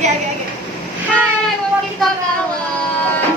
Oke. Hai, Wakita kawan.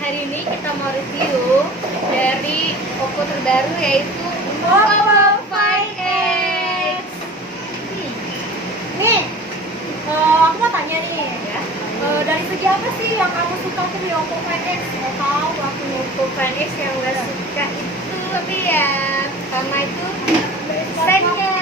Hari ini kita mau review dari Oppo terbaru yaitu Oppo Find X. Nih, aku mau tanya nih Ya, dari segi apa sih yang kamu suka tuh di Oppo Find X? Mau tahu aku nih. Oppo Find X yang gak suka itu tapi ya pertama itu desainnya.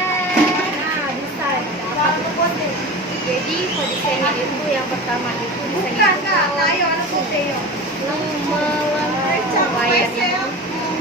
Nah, desain. Apa tuh? Jadi kalau desainnya itu yang pertama itu desainnya itu melengkung layarnya,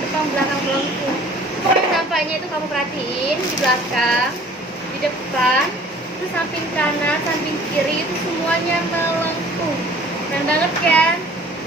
depan belakang melengkung. Pokoknya nampaknya itu kamu perhatiin di belakang, di depan, itu samping kanan, samping kiri itu semuanya melengkung. Keren banget kan?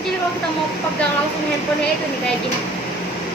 Jadi kalau kita mau pegang langsung handphonenya itu nih kayak gini,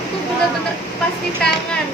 itu bener-bener pas di tangan.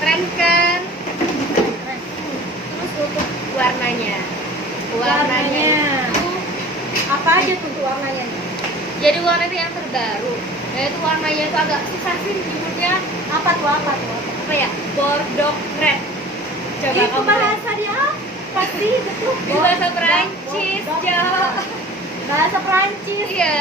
Keren kan? Terus untuk warnanya itu Apa aja tuh warnanya? jadi warna itu yang terbaru. Nah itu warnanya itu agak susah sih menyebutnya. Apa tuh? Apa ya? Bordeaux red. Coba Itu kamu bahasa dia apa sih? Betul. itu bahasa Perancis, Jawa. Bahasa Perancis. Iya,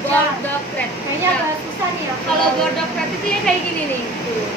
Bordeaux red. Kayaknya Nah, agak susah nih. kalau Bordeaux red itu ya kayak gini nih. Tuh.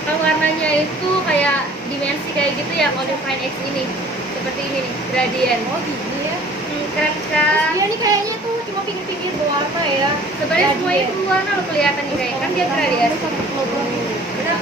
Kalau warnanya itu kayak dimensi kayak gitu ya, kalau di Find X ini seperti ini nih, gradient. Oh gini ya. Keren kan? Dia nih kayaknya tuh cuma pinggir-pinggir berwarna ya. Sebenarnya semuanya itu warna lo kelihatan nih kayak kan dia gradasi. Benar.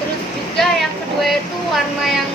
Terus juga yang kedua itu warna yang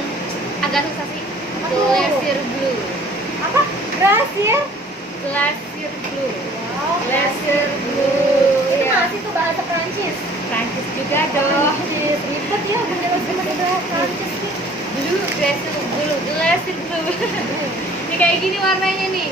agak susah sih, glacier blue. Apa? Glacier? Glacier blue. Wow. Glacier blue. Itu Iya. masih tuh bahasa Prancis. Prancis juga dong. Ribet ya bener-bener bahasa Prancis nih. Blue, glacier blue, glacier blue. Ini kayak gini warnanya nih.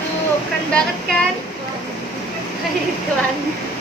Tuh keren banget kan? Iklan.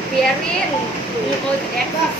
Biarin. Lu mau itu eksis.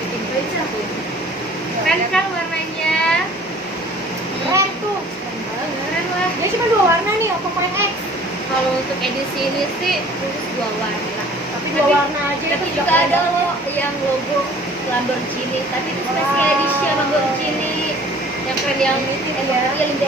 Bikin baca tuh. Keren kan warnanya? Keren tuh. Keren lah. Dia cuma dua warna nih, Oppo Find X. Kalau untuk edisi ini sih khusus dua warna. Tapi dua warna aja Tapi itu juga ada loh yang logo Lamborghini. Tapi itu special Wow. edition Lamborghini. Yang keren yang limited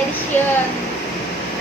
edition.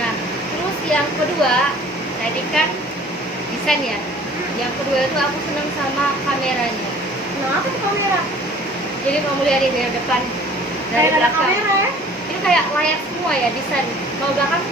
Nah, terus yang kedua tadi kan desain ya. Yang kedua itu aku senang sama kameranya. Kenapa tuh kamera? Jadi kamu lihat nih dari depan, dari Kayak ada belakang. kamera ya? Ini kayak layar semua ya desain. Kalau belakang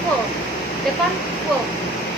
full, depan full.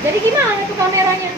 Jadi gimana tuh kameranya?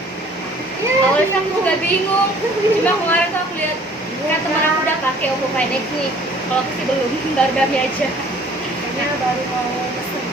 Ya, Awalnya aku juga bingung. Cuma kemarin tuh aku lihat kan teman aku udah pakai Oppo Find X nih. Kalau aku sih belum, baru dami aja. kayaknya baru mau pesen.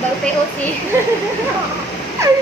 Baru PO sih.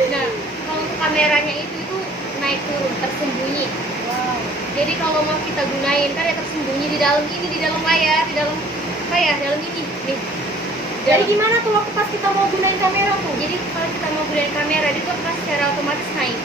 Nah, kalau untuk kameranya itu naik turun tersembunyi. Wow. Jadi kalau mau kita gunain kan ya tersembunyi di dalam ini, di dalam layar, di dalam apa ya, dalam ini nih. Jadi gimana tuh waktu pas kita mau gunain kamera tuh? Jadi kalau kita mau gunain kamera itu akan secara otomatis naik.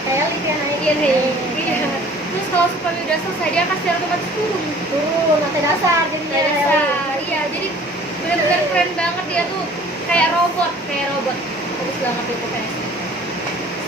Kayak gitu ya naik. Iya nih. Iya. Terus kalau supaya udah selesai dia akan secara otomatis turun. Turun, lantai dasar jadi Dasar. Iya, jadi benar-benar keren banget dia tuh kayak robot. Bagus banget tuh pokoknya.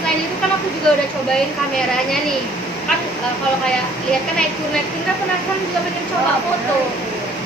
Selain itu kan aku juga udah cobain kameranya nih. Kan kalau kayak lihat kan naik turun kan penasaran juga pengen coba foto.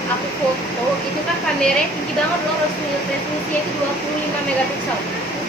Aku foto itu kan kameranya tinggi banget loh, resolusinya itu 25 megapiksel.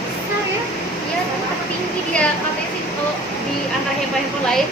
Besar ya? Iya, sangat tinggi dia. Katanya sih kalau di antara handphone lain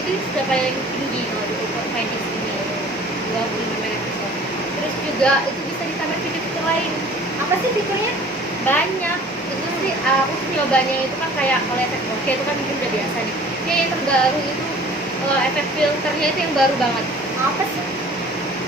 itu sudah paling tinggi kalau di Oppo Find X ini 25 megapiksel. Terus juga itu bisa ditambah fitur-fitur lain. Apa sih fiturnya? Banyak. Itu sih aku sih nyobanya itu kan kayak kalau efek bokeh itu kan mungkin udah biasa nih. Dia yang terbaru itu efek filternya itu yang baru banget. Apa sih?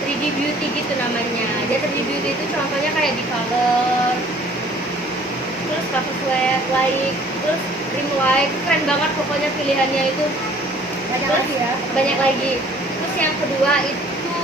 3D Beauty gitu namanya. Dia 3D Beauty itu contohnya kayak di color, terus cover light, terus rim light, keren banget pokoknya pilihannya itu Banyak terus, lagi ya? banyak lagi. Terus yang kedua itu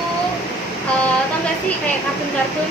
tau gak sih kayak kartun-kartun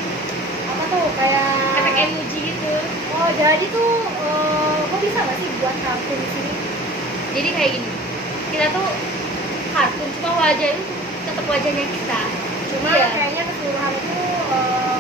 Apa tuh? Kayak efek emoji gitu. Oh jadi tuh, kok bisa nggak sih buat kartun di sini? Jadi kayak gini, kita tuh kartun cuma wajah itu tetap wajahnya kita, cuma Kayaknya keseluruhan itu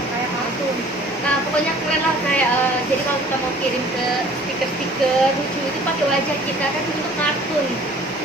kayak kartun. nah pokoknya keren lah kayak jadi kalau kita mau kirim ke stiker-stiker lucu itu pakai wajah kita kan untuk kartun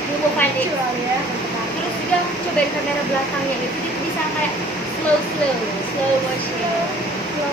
di Oppo Find X. Lucu kali ya untuk kartun. Terus juga cobain kamera belakangnya itu dia bisa kayak slow motion. Slow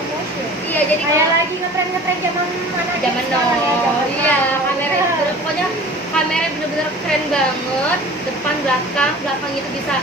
motion. jadi Kayak kalau lagi ngetren zaman mana zaman sekarang ya, now, zaman iya, now. kamera pokoknya kamera bener-bener keren banget, depan belakang itu bisa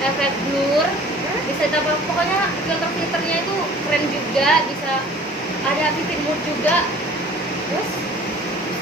efek blur, bisa tambah pokoknya filternya itu keren juga, bisa ada titik mood juga, terus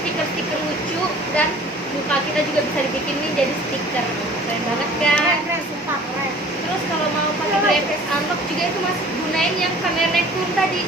stiker lucu dan muka kita juga bisa dibikin nih jadi stiker, keren banget kan. Keren, sumpah keren. Terus kalau mau pakai graphics unlock juga itu masih gunain yang kamera Nikon tadi.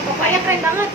Pokoknya keren banget.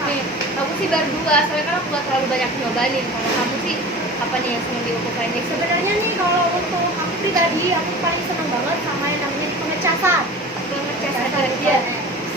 Nih, aku sih baru 2, soalnya kan aku gak terlalu banyak nyobain. Kalau kamu sih apanya yang seneng di Oppo Find X? Sebenarnya nih kalau untuk aku pribadi, aku paling seneng banget sama yang namanya pengecasan. Pengecasan dia.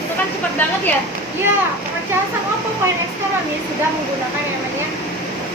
Itu kan cepat banget ya? Iya, pengecasan Oppo Find X sekarang nih sudah menggunakan yang namanya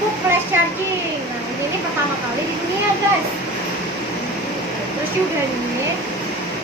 Quick Flash Charging. Nah, ini pertama kali di dunia, guys. Terus juga nih,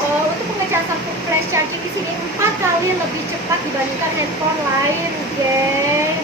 untuk pengecasan Quick Flash Charging di sini 4 kali lebih cepat dibandingkan handphone lain, geng.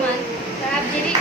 Mantap. Jadi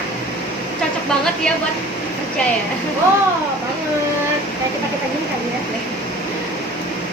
cocok banget ya buat kerja ya. Oh, banget. Kayak kita ini kali ya.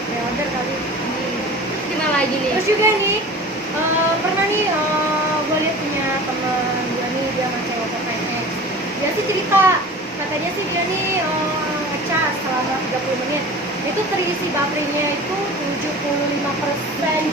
Ya order kali. Terus gimana lagi nih? Terus juga nih, pernah nih gue lihat punya temen gue nih, dia pakai Oppo Find X. Dia sih cerita, katanya sih dia nih ngecas selama 30 menit. Itu terisi baterainya itu 75% Persen.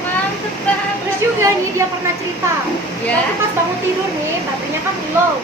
Mantep banget. Terus juga nih dia pernah cerita, Ya. waktu pas bangun tidur nih, baterainya kan low.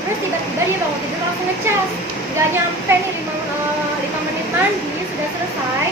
Terus tiba-tiba dia bangun tidur langsung ngecas. Gak nyampe nih 5 menit mandi, sudah selesai.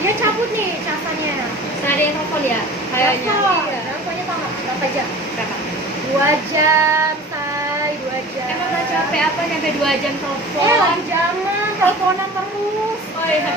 Dia cabut nih casannya. Nah, ada yang telepon ya? Kayaknya. Dan pokoknya tau gak berapa jam? Berapa? 2 jam, say, 2 jam. Emang gak capek apa nyampe 2 jam telepon? Lagi zaman, teleponan terus. Oh iya,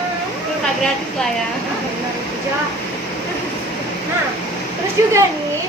pulsa gratis lah ya. Benar itu, Jak. Nah, terus juga nih,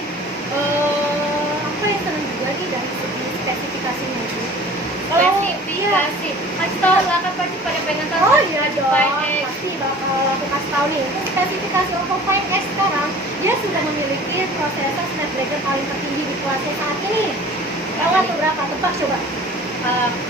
apa yang seneng juga nih dari segi spesifikasinya itu. Spesifikasi. Kasih tau lah kan pasti pada pengen tahu. Oh iya dong, Find X. pasti bakal aku kasih tahu nih. Untuk spesifikasi Oppo Find X sekarang, dia sudah memiliki prosesor Snapdragon paling tertinggi di kelasnya saat ini. Tahu nggak tuh berapa? Tebak coba.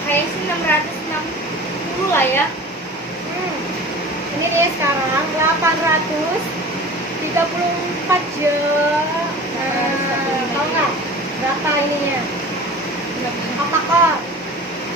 Kayaknya sih 660 lah ya. Ini nih sekarang 834 jam. Nah, tahu nggak berapa ininya?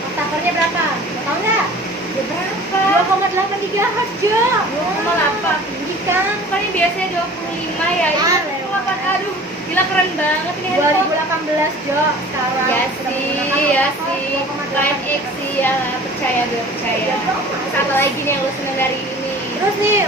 Octa-core-nya berapa? Tahu nggak? Ya berapa? 2,8 GHz, jam. 2,8. Tinggi kan? Bukannya biasanya 25 ya? Ah, Ini lewat. 28. Aduh, gila keren banget ini handphone. 2018 Jo sekarang Ya sudah sih, menggunakan ya Octa-core sih. 2,8 Find X sih ya, percaya gue percaya. Ya, dong. Terus apa lagi nih yang lo seneng dari ini? Terus nih,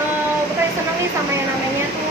bukan seneng nih sama yang namanya tuh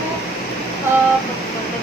Foto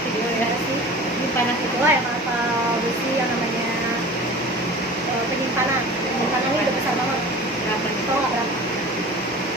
video ya sih. Ini panas itu. itulah yang kata besi yang namanya penyimpanannya udah besar banget. Berapa nih? Tahu nggak berapa?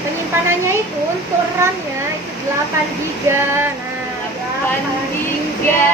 Penyimpanannya itu untuk RAM-nya itu 8 GB. Nah, 8 giga.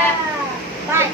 Baik.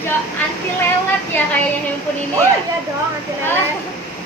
Ya, anti lelet ya kayaknya handphone ini Oh ya. iya dong, anti Ah, lelet.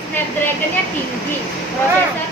Snapdragon-nya tinggi, prosesor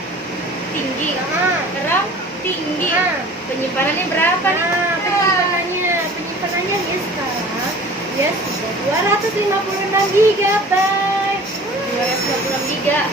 tinggi, Nah, RAM tinggi. Nah. Penyimpanan berapa nih? nah, penyimpanannya nih sekarang dia sudah 256 GB. 256 giga.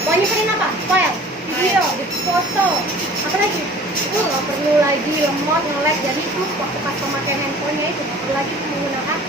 Mau nyimpenin apa? File, video, foto, apa lagi? Nggak perlu lagi lemot, nge-lag. Jadi itu waktu pas pemakaian handphonenya itu nggak perlu lagi menggunakan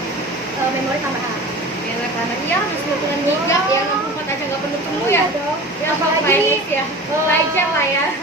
memori tambahan. Enak karena iya masih 2 giga ya, 64 aja nggak penuh ya. dong. Ya, Apa apalagi nih, ya? Wajar lah ya.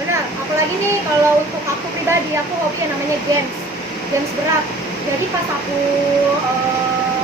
benar. Apalagi nih kalau untuk aku pribadi, aku hobi yang namanya games berat. Jadi pas aku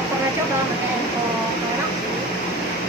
pernah coba pakai handphone karena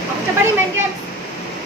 aku coba nih main games.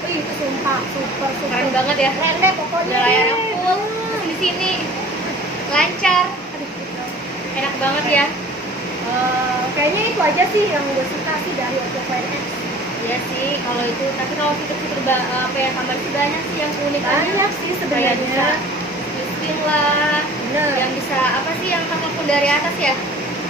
Wih, itu sumpah super Keren banget ya. keren deh pokoknya. Udah layarnya deh. full, di sini lancar. Aduh, gitu. Enak banget ya. Kayaknya itu aja sih yang gue suka sih dari Oppo Find X. Iya sih, kalau itu. Tapi kalau fitur-fitur apa ya tambah sih banyak sih yang unik. Banyak sih Kayak bisa sebenarnya. spin lah. Bener. Yang bisa apa sih yang telepon dari atas ya?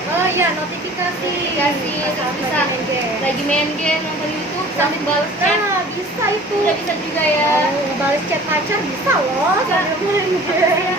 Oh iya, notifikasi. Notifikasi, Pas terus lagi bisa main game. lagi main game, nonton YouTube sambil balas chat. Nah, bisa itu. Udah bisa juga ya. Balas chat pacar bisa loh Bisa. sambil main game.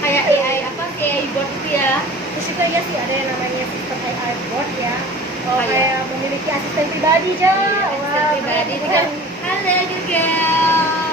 Kayak AI apa sih AI bot itu ya? Terus juga ya sih ada yang namanya sistem AI bot ya. Oh, kayak memiliki asisten pribadi aja. Asisten pribadi keren. tinggal halo Google.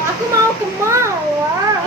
ke mall. Wah.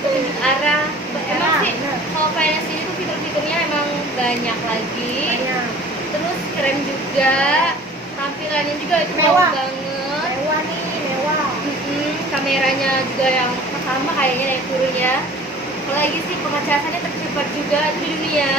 Tunjuk arah. Emang sih benar. kalau finance ini tuh fitur-fiturnya emang banyak lagi. Banyak. Terus keren juga, tampilannya juga itu Mewah. bagus banget. Mewah nih, mewah. Kameranya juga yang sama kayaknya dari turunnya. Apalagi sih pengecasannya tercepat juga di dunia.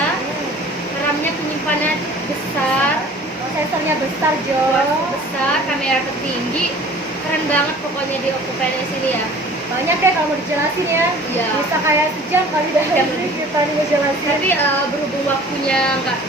RAM-nya penyimpanan besar, Prosesornya besar, Jo. besar, kamera tertinggi, keren banget pokoknya di Oppo Find ini ya. Banyak deh kalau mau dijelasin ya. Iya. Bisa kayak sejam kali dah Sejam ini lebih. kita ngejelasin. Tapi berhubung waktunya nggak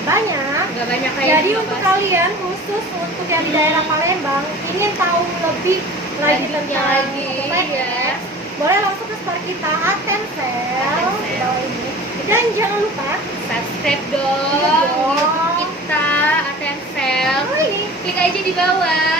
Banyak. banyak kayak Jadi gitu, untuk Mas. kalian khusus untuk yang di daerah Palembang ingin tahu lebih lagi Lanjutnya tentang lagi, Oppo Find ya. X, boleh langsung ke store kita Atensel Atensel. di bawah ini. Dan jangan lupa Subscribe Iya dong dong. di YouTube kita, Atensel. oh ini Klik aja di bawah.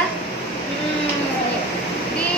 Di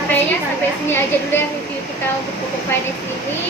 kayaknya sini kali sampai ya. sini aja dulu ya review kita untuk Oppo Find X ini.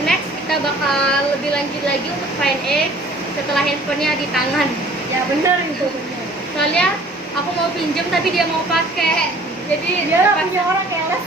Next kita bakal lebih lanjut lagi untuk Find X setelah handphonenya di tangan. ya benar itu benar. Soalnya aku mau pinjem tapi dia mau pakai. Jadi Dia lah terpaksa- punya orang keles.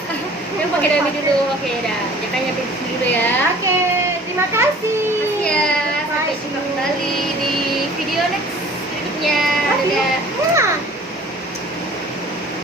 dia pakai Dami dulu. Oke dah. Jangan nyampe di sini dulu ya. Oke, terima kasih. Makasih ya. Sampai Bye. jumpa kembali di video next berikutnya. Aduh. Dadah. Wah.